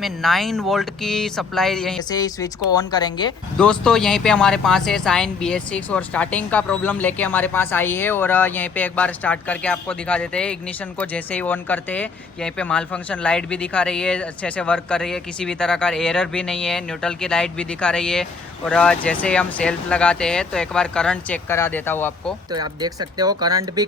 में 9 वोल्ट की सप्लाई यहीं से ही स्विच को ऑन करेंगे। दोस्तों यहीं पे हमारे पास है साइन BS6 और स्टार्टिंग का प्रॉब्लम लेके हमारे पास आई है और यहीं पे एक बार स्टार्ट करके आपको दिखा देते हैं। इग्निशन को जैसे ही ऑन करते हैं यहीं पे माल फंक्शन लाइट भी दिखा रही है, अच्छे से वर्क कर रही है, किसी भी तरह का एरर भी नहीं है, न्यूट्रल की लाइट भी दिखा रही है। और जैसे ही हम सेल्फ लगाते हैं तो एक बार करंट चेक करा देता हूँ आपको। तो आप देख सकते हो करंट भी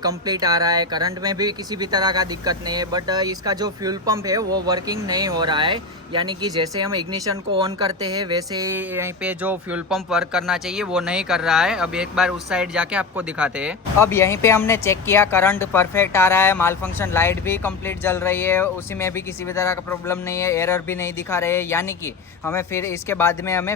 कंप्लीट आ रहा है, करंट में भी किसी भी तरह का दिक्कत नहीं है। बट इसका जो फ्यूल पंप है वो वर्किंग नहीं हो रहा है, यानी कि जैसे हम इग्निशन को ऑन करते हैं वैसे ही यहीं पे जो फ्यूल पंप वर्क करना चाहिए वो नहीं कर रहा है। अब एक बार उस साइड जाके आपको दिखाते हैं। अब यहीं पे हमने चेक किया, करंट परफेक्ट आ रहा है, माल फंक्शन लाइट भी कंप्लीट जल रही है, उसी में भी किसी भी तरह का प्रॉब्लम नहीं है, एरर भी नहीं दिखा रहे हैं। यानी कि हमें फिर इसके बाद में हमें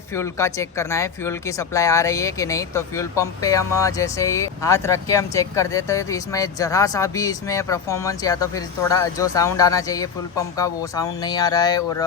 फ्यूल का चेक करना है, फ्यूल की सप्लाई आ रही है कि नहीं। तो फ्यूल पंप पे हम जैसे ही हाथ रख के हम चेक कर देते हैं तो इसमें जरा सा भी इसमें परफॉर्मेंस या तो फिर थोड़ा जो साउंड आना चाहिए फ्यूल पंप का वो साउंड नहीं आ रहा है। और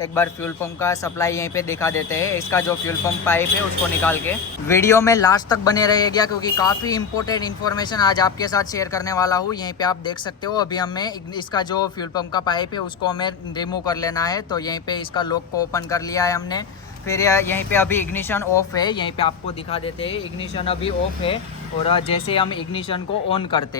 एक बार फ्यूल पंप का सप्लाई यहीं पे दिखा देते हैं, इसका जो फ्यूल पंप पाइप है उसको निकाल के। वीडियो में लास्ट तक बने रहिएगा क्योंकि काफ़ी इंपॉर्टेंट इन्फॉर्मेशन आज आपके साथ शेयर करने वाला हूँ। यहीं पे आप देख सकते हो अभी हमें इसका जो फ्यूल पंप का पाइप है उसको हमें रिमूव कर लेना है। तो यहीं पे इसका लॉक को ओपन कर लिया है हमने। फिर यहीं पे अभी इग्निशन ऑफ है, यहीं पे आपको दिखा देते हैं इग्निशन अभी ऑफ है। और जैसे हम इग्निशन को ऑन करते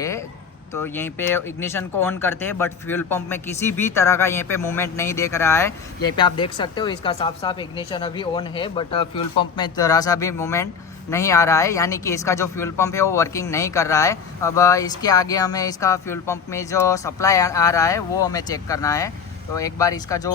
हैं तो यहीं पे इग्निशन को ऑन करते हैं बट फ्यूल पंप में किसी भी तरह का यहीं पे मूवमेंट नहीं देख रहा है। यहीं पे आप देख सकते हो इसका साफ साफ इग्निशन अभी ऑन है बट फ्यूल पंप में जरा सा भी मूवमेंट नहीं आ रहा है, यानी कि इसका जो फ्यूल पंप है वो वर्किंग नहीं कर रहा है। अब इसके आगे हमें इसका फ्यूल पंप में जो सप्लाई आ रहा है वो हमें चेक करना है। तो एक बार इसका जो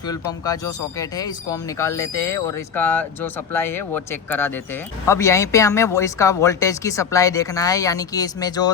फ्यूल पंप का जो सॉकेट है इसको हम निकाल लेते हैं और इसका जो सप्लाई है वो चेक करा देते हैं। अब यहीं पे हमें वो इसका वोल्टेज की सप्लाई देखना है, यानी कि इसमें जो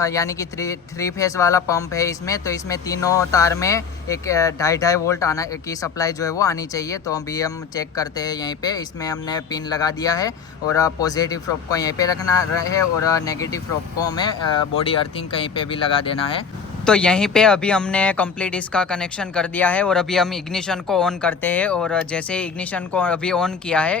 यानी कि थ्री फेस वाला पंप है इसमें, तो इसमें तीनों तार में एक 2.5 वोल्ट आना की सप्लाई जो है वो आनी चाहिए। तो अभी हम चेक करते हैं यहीं पे। इसमें हमने पिन लगा दिया है और पॉजिटिव प्रोब को यहीं पे रखना है और नेगेटिव प्रोब को हमें बॉडी अर्थिंग कहीं पे भी लगा देना है। तो यहीं पे अभी हमने कंप्लीट इसका कनेक्शन कर दिया है और अभी हम इग्निशन को ऑन करते हैं। और जैसे ही इग्निशन को अभी ऑन किया है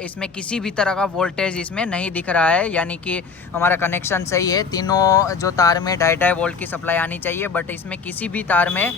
इसमें किसी भी तरह का वोल्टेज इसमें नहीं दिख रहा है, यानी कि हमारा कनेक्शन सही है। तीनों जो तार में 2.5 वोल्ट की सप्लाई आनी चाहिए बट इसमें किसी भी तार में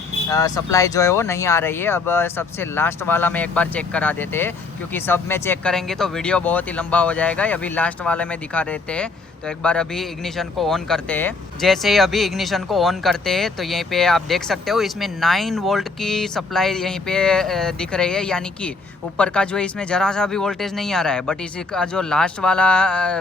सप्लाई जो है वो नहीं आ रही है। अब सबसे लास्ट वाला में एक बार चेक करा देते हैं क्योंकि सब में चेक करेंगे तो वीडियो बहुत ही लंबा हो जाएगा। अभी लास्ट वाले में दिखा देते हैं। तो एक बार अभी इग्निशन को ऑन करते हैं। जैसे ही अभी इग्निशन को ऑन करते हैं तो यहीं पे आप देख सकते हो इसमें 9 वोल्ट की सप्लाई यहीं पे दिख रही है, यानी कि ऊपर का जो इसमें जरा सा भी वोल्टेज नहीं आ रहा है। बट इसका जो लास्ट वाला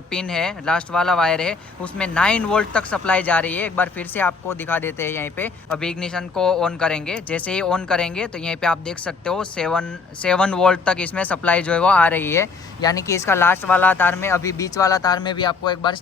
पिन है, लास्ट वाला वायर है, उसमें 9 वोल्ट तक सप्लाई जा रही है। एक बार फिर से आपको दिखा देते हैं यहीं पे। अभी इग्निशन को ऑन करेंगे, जैसे ही ऑन करेंगे तो यहीं पे आप देख सकते हो 7 वोल्ट तक इसमें सप्लाई जो है वो आ रही है, यानी कि इसका लास्ट वाला तार में, अभी बीच वाला तार में भी आपको एक बार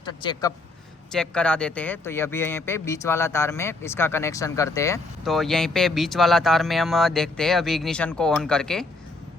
चेक करा देते हैं। तो ये अभी यहीं पे बीच वाला तार में इसका कनेक्शन करते हैं। तो यहीं पे बीच वाला तार में हम देखते हैं अभी इग्निशन को ऑन करके।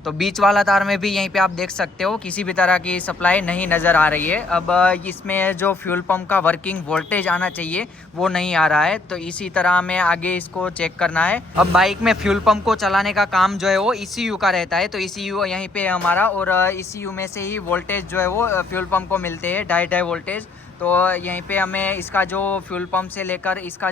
तो बीच वाला तार में भी यहीं पे आप देख सकते हो किसी भी तरह की सप्लाई नहीं नज़र आ रही है। अब इसमें जो फ्यूल पंप का वर्किंग वोल्टेज आना चाहिए वो नहीं आ रहा है। तो इसी तरह हमें आगे इसको चेक करना है। अब बाइक में फ्यूल पंप को चलाने का काम जो है वो ECU का रहता है। तो ECU यहीं पे है हमारा और ECU में से ही वोल्टेज जो है वो फ्यूल पंप को मिलते हैं, 2.5 वोल्टेज। तो यहीं पे हमें इसका जो फ्यूल पंप से लेकर इसका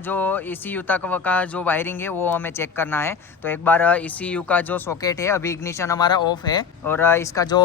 जो ECU तक का जो वायरिंग है वो हमें चेक करना है। तो एक बार ECU का जो सॉकेट है, अभी इग्निशन हमारा ऑफ है और इसका जो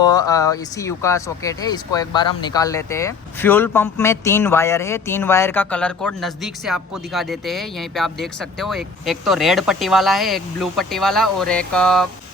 ECU का सॉकेट है इसको एक बार हम निकाल लेते हैं। फ्यूल पंप में 3 वायर है, 3 वायर का कलर कोड नज़दीक से आपको दिखा देते हैं। यहीं पे आप देख सकते हो एक तो रेड पट्टी वाला है, एक ब्लू पट्टी वाला और एक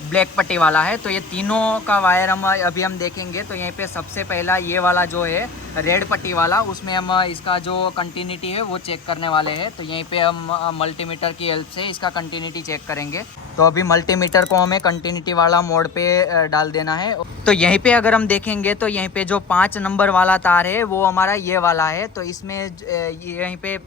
ब्लैक पट्टी वाला है। तो ये तीनों का वायर अभी हम देखेंगे। तो यहीं पे सबसे पहला ये वाला जो है रेड पट्टी वाला, उसमें हम इसका जो कंटिन्यूटी है वो चेक करने वाले हैं। तो यहीं पे हम मल्टीमीटर की हेल्प से इसका कंटिन्यूटी चेक करेंगे। तो अभी मल्टीमीटर को हमें कंटिन्यूटी वाला मोड पे डाल देना है। तो यहीं पे अगर हम देखेंगे तो यहीं पे जो 5 नंबर वाला तार है वो हमारा ये वाला है। तो इसमें यहीं पे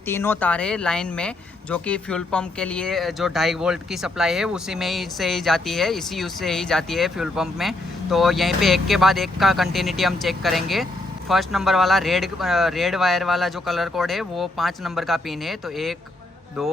तीनों तार है लाइन में, जो कि फ्यूल पंप के लिए जो 2.5 वोल्ट की सप्लाई है उसी में ही से ही जाती है, इसी से ही जाती है फ्यूल पंप में। तो यहीं पे एक के बाद एक का कंटिन्यूटी हम चेक करेंगे। फर्स्ट नंबर वाला रेड वायर वाला जो कलर कोड है वो 5 नंबर का पिन है। तो 1 2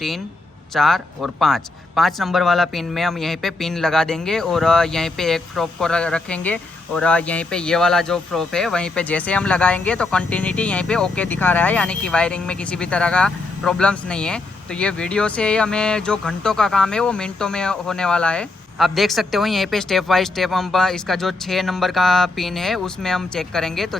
3 4 और 5 नंबर वाला पिन में हम यहीं पे पिन लगा देंगे और यहीं पे एक प्रोब को रखेंगे और यहीं पे ये वाला जो प्रोब है वहीं पे जैसे हम लगाएंगे तो कंटिन्यूटी यहीं पे ओके दिखा रहा है, यानी कि वायरिंग में किसी भी तरह का प्रॉब्लम्स नहीं है। तो ये वीडियो से हमें जो घंटों का काम है वो मिनटों में होने वाला है। आप देख सकते हो यहीं पे स्टेप बाय स्टेप हम इसका जो 6 नंबर का पिन है उसमें हम चेक करेंगे। तो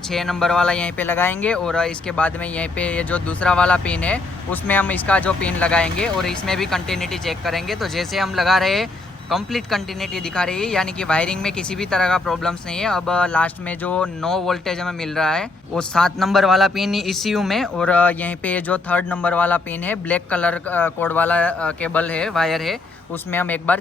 6 नंबर वाला यहीं पे लगाएंगे और इसके बाद में यहीं पे ये जो दूसरा वाला पिन है उसमें हम इसका जो पिन लगाएंगे और इसमें भी कंटिन्यूटी चेक करेंगे। तो जैसे हम लगा रहे हैं कंप्लीट कंटिन्यूटी दिखा रही है, यानी कि वायरिंग में किसी भी तरह का प्रॉब्लम्स नहीं है। अब लास्ट में जो 9 वोल्टेज हमें मिल रहा है वो 7 नंबर वाला पिन ECU में, और यहीं पे जो 3rd नंबर वाला पिन है ब्लैक कलर कोड वाला केबल है, वायर है, उसमें हम एक बार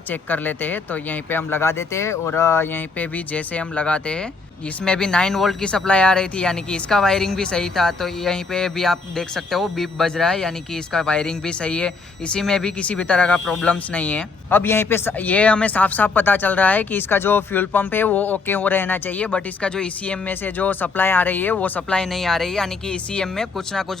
चेक कर लेते हैं। तो यहीं पे हम लगा देते हैं और यहीं पे भी जैसे हम लगाते हैं इसमें भी 9 वोल्ट की सप्लाई आ रही थी, यानी कि इसका वायरिंग भी सही था। तो यहीं पे भी आप देख सकते हो बीप बज रहा है, यानी कि इसका वायरिंग भी सही है, इसी में भी किसी भी तरह का प्रॉब्लम्स नहीं है। अब यहीं पे ये हमें साफ साफ पता चल रहा है कि इसका जो फ्यूल पंप है वो ओके हो रहना चाहिए, बट इसका जो ECM में से जो सप्लाई आ रही है वो सप्लाई नहीं आ रही है, यानी कि ECM में कुछ ना कुछ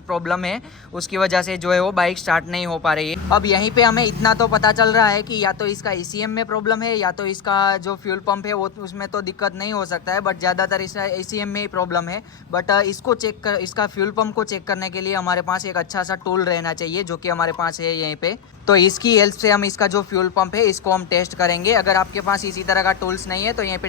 प्रॉब्लम है, उसकी वजह से जो है वो बाइक स्टार्ट नहीं हो पा रही है। अब यहीं पे हमें इतना तो पता चल रहा है कि या तो इसका ECM में प्रॉब्लम है या तो इसका जो फ्यूल पंप है वो उसमें तो दिक्कत नहीं हो सकता है, बट ज़्यादातर इसका ECM में ही प्रॉब्लम है। बट इसको चेक कर, इसका फ्यूल पंप को चेक करने के लिए हमारे पास एक अच्छा सा टूल रहना चाहिए, जो कि हमारे पास है यहीं पे। तो इसकी हेल्प से हम इसका जो फ्यूल पंप है इसको हम टेस्ट करेंगे। अगर आपके पास इसी तरह का टूल्स नहीं है तो यहीं पे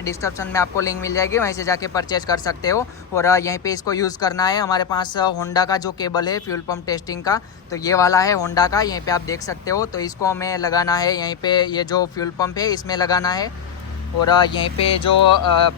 डिस्क्रिप्शन में आपको लिंक मिल जाएगी, वहीं से जाके परचेज कर सकते हो। और यहीं पे इसको यूज़ करना है। हमारे पास होंडा का जो केबल है फ्यूल पंप टेस्टिंग का, तो ये वाला है होंडा का, यहीं पे आप देख सकते हो। तो इसको हमें लगाना है यहीं पे, ये जो फ्यूल पंप है इसमें लगाना है, और यहीं पे जो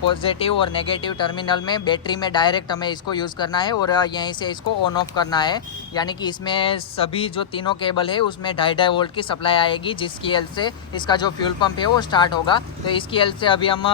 पॉजिटिव और नेगेटिव टर्मिनल में बैटरी में डायरेक्ट हमें इसको यूज़ करना है और यहीं से इसको ऑन ऑफ करना है, यानी कि इसमें सभी जो तीनों केबल है उसमें 2.5 वोल्ट की सप्लाई आएगी, जिसकी हेल्प से इसका जो फ्यूल पंप है वो स्टार्ट होगा। तो इसकी हेल्प से अभी हम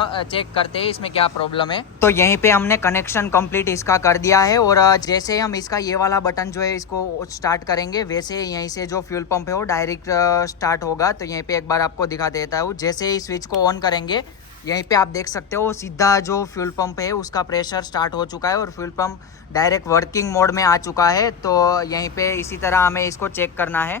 चेक करते हैं इसमें क्या प्रॉब्लम है। तो यहीं पे हमने कनेक्शन कंप्लीट इसका कर दिया है, और जैसे हम इसका ये वाला बटन जो है इसको स्टार्ट करेंगे वैसे यहीं से जो फ्यूल पंप है वो डायरेक्ट स्टार्ट होगा। तो यहीं पे एक बार आपको दिखा देता हूँ। जैसे ही स्विच को ऑन करेंगे यहीं पे आप देख सकते हो सीधा जो फ्यूल पंप है उसका प्रेशर स्टार्ट हो चुका है और fuel pump direct working mode में आ चुका है। तो यहीं पे इसी तरह हमें इसको चेक करना है।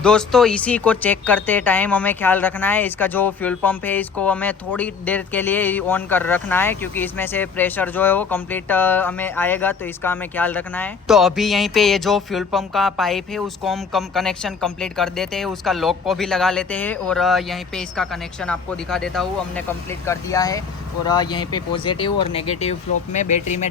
दोस्तों इसी को चेक करते टाइम हमें ख्याल रखना है इसका जो फ्यूल पंप है इसको हमें थोड़ी देर के लिए ऑन कर रखना है, क्योंकि इसमें से प्रेशर जो है वो कंप्लीट हमें आएगा, तो इसका हमें ख्याल रखना है। तो अभी यहीं पे ये जो फ्यूल पंप का पाइप है उसको हम कनेक्शन कंप्लीट कर देते हैं, उसका लॉक को भी लगा लेते हैं, और यहीं पे इसका कनेक्शन आपको दिखा देता हूँ। हमने कंप्लीट कर दिया है और यहीं पे पॉजिटिव और नेगेटिव फ्लोप में बैटरी में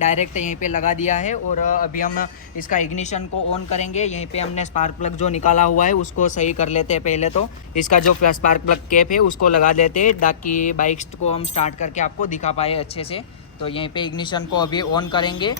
डायरेक्ट यहीं पे लगा दिया है। और अभी हम इसका इग्निशन को ऑन करेंगे। यहीं पे हमने स्पार्क प्लग जो निकाला हुआ है उसको सही कर लेते हैं। पहले तो इसका जो स्पार्क प्लग कैप है उसको लगा देते हैं, ताकि बाइक्स को हम स्टार्ट करके आपको दिखा पाए अच्छे से। तो यहीं पे इग्निशन को अभी ऑन करेंगे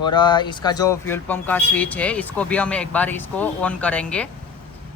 और इसका जो फ्यूल पंप का स्विच है इसको भी हम एक बार इसको ऑन करेंगे।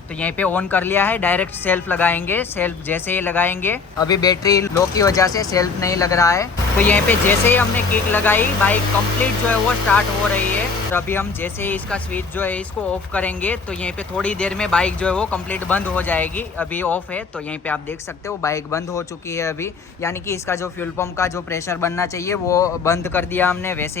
तो यहीं पे ऑन कर लिया है, डायरेक्ट सेल्फ लगाएंगे। सेल्फ जैसे ही लगाएंगे, अभी बैटरी लो की वजह से सेल्फ नहीं लग रहा है। तो यहीं पे जैसे ही हमने किक लगाई बाइक कंप्लीट जो है वो स्टार्ट हो रही है। तो अभी हम जैसे ही इसका स्विच जो है इसको ऑफ करेंगे तो यहीं पे थोड़ी देर में बाइक जो है वो कंप्लीट बंद हो जाएगी। अभी ऑफ है तो यहीं पे आप देख सकते हो बाइक बंद हो चुकी है अभी, यानी कि इसका जो फ्यूल पंप का जो प्रेशर बनना चाहिए वो बंद कर दिया हमने। वैसे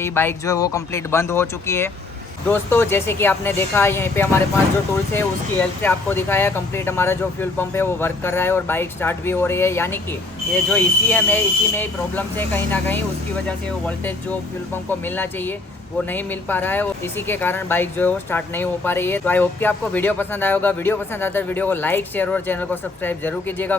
ही बाइक जो है वो कंप्लीट बंद हो चुकी है। दोस्तों जैसे कि आपने देखा यहीं पे हमारे पास जो टूल्स है उसकी हेल्प से आपको दिखाया कंप्लीट हमारा जो फ्यूल पंप है वो वर्क कर रहा है और बाइक स्टार्ट भी हो रही है। यानी कि ये जो ECM है इसी में ही प्रॉब्लम्स है कहीं ना कहीं, उसकी वजह से वो वोल्टेज जो फ्यूल पंप को मिलना चाहिए वो नहीं मिल पा रहा है और इसी के कारण बाइक जो है वो स्टार्ट नहीं हो पा रही है। तो आई होप कि आपको वीडियो पसंद आया होगा। वीडियो पसंद आता है वीडियो को लाइक शेयर और चैनल को सब्सक्राइब जरूर कीजिएगा।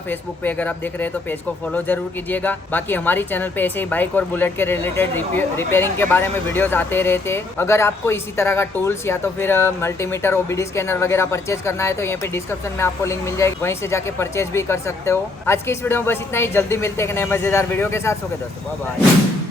फेसबुक पे अगर आप देख रहे हैं तो पेज को फॉलो जरूर कीजिएगा। बाकी हमारी चैनल पे ऐसे ही बाइक और बुलेट के रिलेटेड रिपेयरिंग के बारे में वीडियोज आते रहते हैं। अगर आपको इसी तरह का टूल्स या तो फिर मल्टीमीटर OBD स्कैनर वगैरह परचेज करना है तो यहाँ पे डिस्क्रिप्शन में आपको लिंक मिल जाएगी, वहीं से जाके परचेज भी कर सकते हो। आज की इस वीडियो में बस इतना ही, जल्दी मिलते हैं एक नए मजेदार वीडियो के साथ। ओके दोस्तों, बाय बाय।